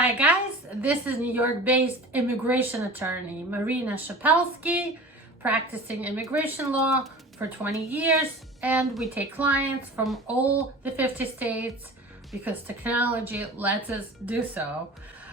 Hi guys, this is New York-based immigration attorney Marina Shepelsky, practicing immigration law for 20 years, and we take clients from all the 50 states because technology lets us do so.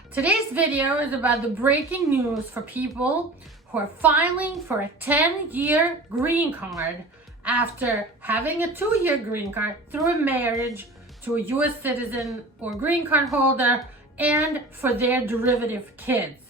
Today's video is about the breaking news for people who are filing for a 10-year green card after having a 2-year green card through a marriage to a U.S. citizen or green card holder, and for their derivative kids.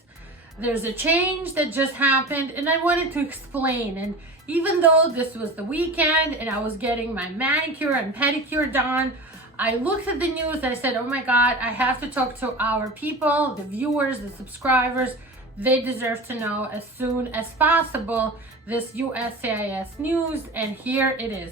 There's a change that just happened and I wanted to explain. And even though this was the weekend and I was getting my manicure and pedicure done, I looked at the news and I said, oh my God, I have to talk to our people, the viewers, the subscribers. They deserve to know as soon as possible this USCIS news, and here it is.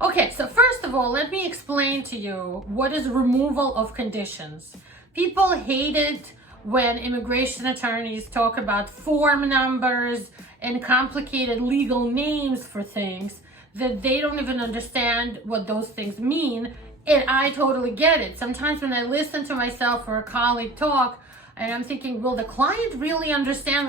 Okay, so first of all, let me explain to you what is removal of conditions. People hate it when immigration attorneys talk about form numbers and complicated legal names for things that they don't even understand what those things mean. And I totally get it. Sometimes when I listen to myself or a colleague talk, and I'm thinking, will the client really understand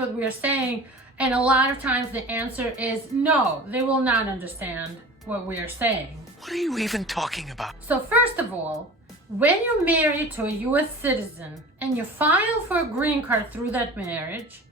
what we are saying? And a lot of times the answer is no, they will not understand what we are saying. What are you even talking about? So first of all, when you're married to a U.S. citizen and you file for a green card through that marriage,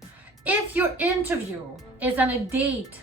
if your interview is on a date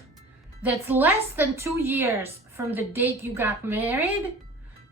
that's less than 2 years from the date you got married,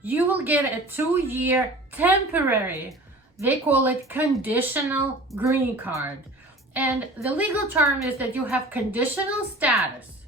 you will get a 2-year temporary, they call it conditional green card. And the legal term is that you have conditional status.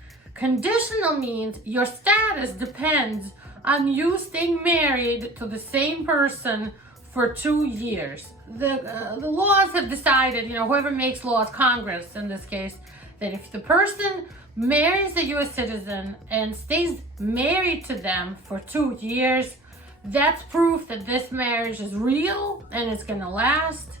Conditional means your status depends on you staying married to the same person for 2 years. The laws have decided, whoever makes laws, Congress in this case, that if the person marries a U.S. citizen and stays married to them for 2 years, that's proof that this marriage is real and it's gonna last,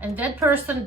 and that person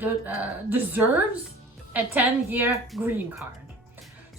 deserves a 10-year green card.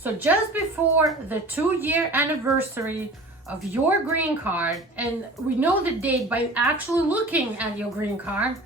So just before the 2-year anniversary of your green card, and we know the date by actually looking at your green card,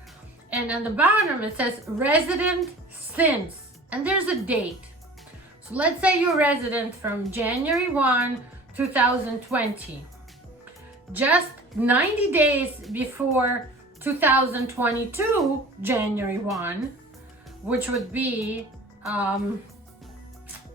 and on the bottom it says resident since, and there's a date. So let's say you're resident from January 1, 2020. Just 90 days before 2022, January 1, which would be,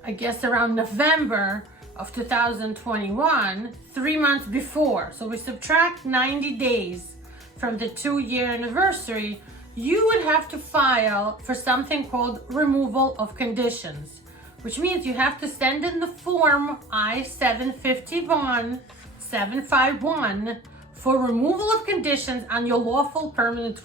I guess around November of 2021, 3 months before. So we subtract 90 days from the 2-year anniversary, you would have to file for something called removal of conditions, which means you have to send in the form I751 for removal of conditions on your lawful permanent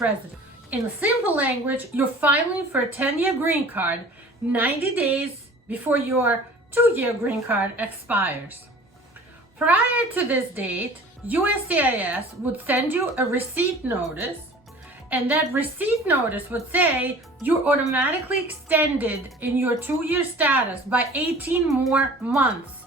residence. In simple language, you're filing for a 10-year green card 90 days before your 2-year green card expires. Prior to this date, USCIS would send you a receipt notice, and that receipt notice would say you're automatically extended in your 2-year status by 18 more months.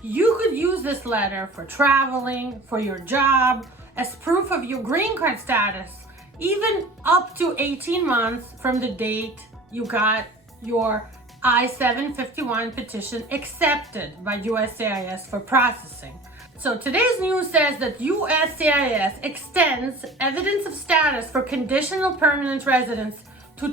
You could use this letter for traveling, for your job, as proof of your green card status, even up to 18 months from the date you got your I751 petition accepted by USCIS for processing. So today's news says that USCIS extends evidence of status for conditional permanent residence to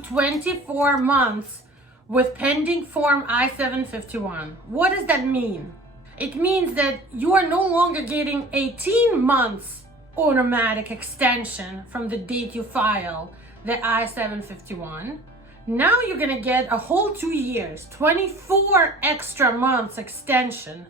24 months with pending form I751. What does that mean? It means that you are no longer getting 18 months automatic extension from the date you file the I-751. Now you're gonna get a whole 2 years, 24 extra months extension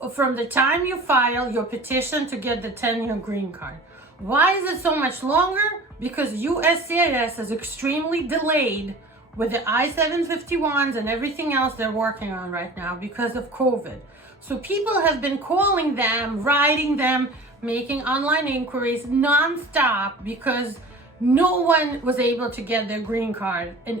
from the time you file your petition to get the 10-year green card. Why is it so much longer? Because USCIS is extremely delayed with the I-751s and everything else they're working on right now because of COVID. So people have been calling them, writing them, making online inquiries non-stop because no one was able to get their green card in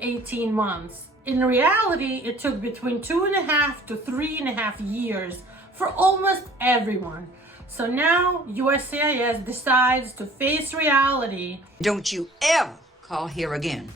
18 months. In reality, it took between 2.5 to 3.5 years for almost everyone. So now USCIS decides to face reality. Don't you ever call here again.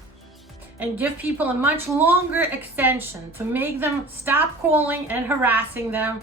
And give people a much longer extension to make them stop calling and harassing them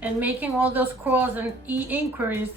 and making all those calls and e-inquiries,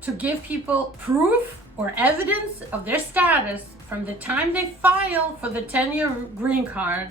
to give people proof or evidence of their status from the time they file for the 10-year green card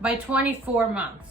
by 24 months.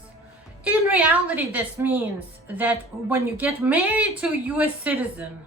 In reality, this means that when you get married to a US citizen,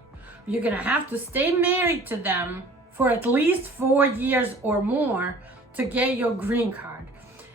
you're gonna have to stay married to them for at least 4 years or more to get your green card.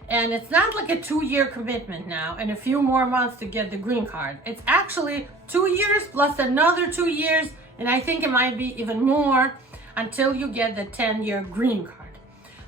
And it's not like a 2-year commitment now and a few more months to get the green card. It's actually 2 years plus another 2 years, and I think it might be even more until you get the 10-year green card.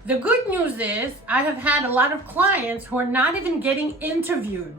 The good news is I have had a lot of clients who are not even getting interviewed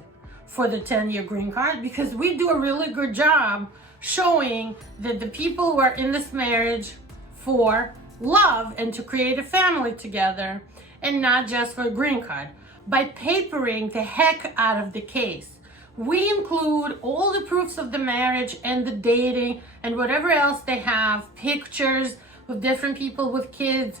for the 10-year green card, because we do a really good job showing that the people who are in this marriage for love and to create a family together and not just for a green card. By papering the heck out of the case, we include all the proofs of the marriage and the dating and whatever else they have, pictures with different people with kids,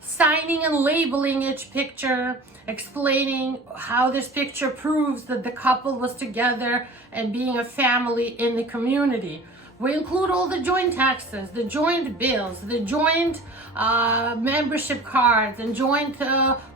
signing and labeling each picture, explaining how this picture proves that the couple was together and being a family in the community. We include all the joint taxes, the joint bills, the joint membership cards, and joint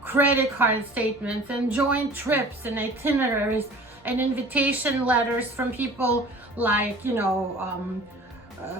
credit card statements, and joint trips and itineraries, and invitation letters from people like,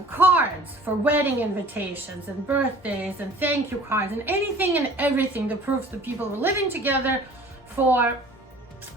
cards for wedding invitations and birthdays and thank you cards and anything and everything that proves that people were living together for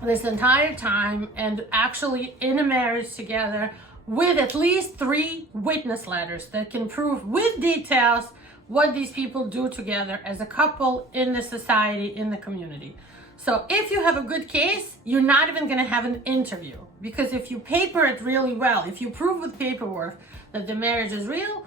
this entire time and actually in a marriage together, with at least 3 witness letters that can prove with details what these people do together as a couple in the society, in the community. So if you have a good case, you're not even going to have an interview, because if you paper it really well, if you prove with paperwork that the marriage is real,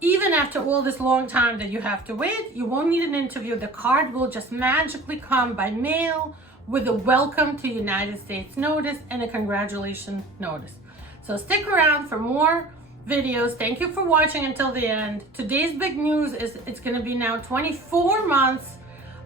even after all this long time that you have to wait, you won't need an interview. The card will just magically come by mail with a welcome to United States notice and a congratulations notice. So stick around for more videos. Thank you for watching until the end. Today's big news is it's going to be now 24 months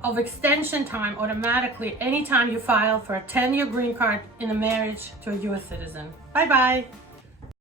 of extension time automatically anytime you file for a 10-year green card in a marriage to a US citizen. Bye-bye.